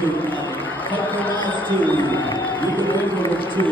Piper Miles 2, Ruben Ringo 2,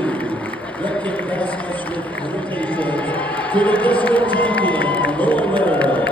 Reckitt Rasmus with invitations to the district champion, Lowell Meadows.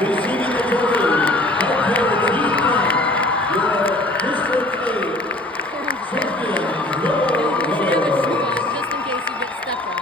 Receiving the trophy, Harper Keith, your District 8 champion, Lowell Meadows. Just in case you get stuck on.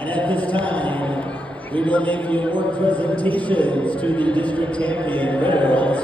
And at this time, we will make the award presentations to the district champion, Red Arrows.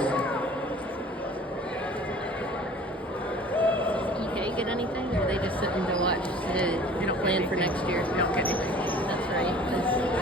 EK get anything, or are they just sitting to watch the plan for next year? We don't get anything. That's right.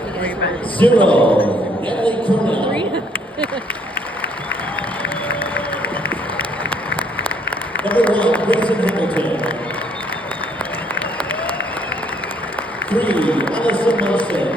You guys Way were- back. 0, Natalie Cornell. 3? Number 1, Grayson Hamilton. 3, Allison Munson.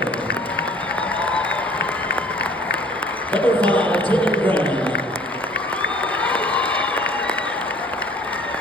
Number 5, Taylor Graham.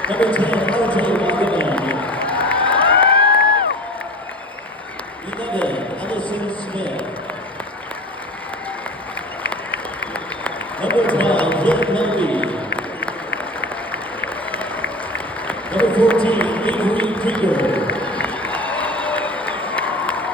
Number 10, RJ Wagaman. 11, Allison Smith. Number 12, Jim Melby. Number 14, Avery Krieger.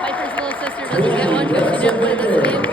Piper's little sister doesn't get one because she didn't play this game.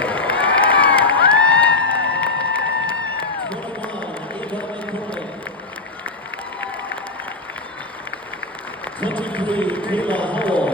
21, Ava McCormick. 23, Kayla Howell.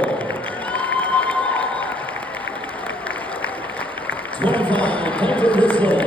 25, Hunter Whistler.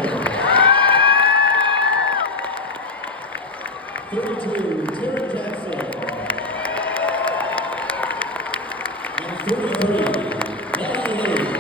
32, Tara Jackson. And 33, Natalie Hayes.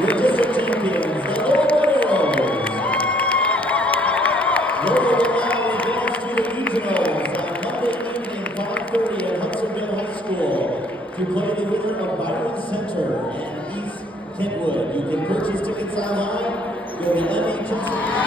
Your district champions, the Lowell Meadows. Lowell will now advance to the regionals on Monday evening, 5:30 at Hudsonville High School to play the winner of Byron Center and East Kentwood. You can purchase tickets online. Go to MHS.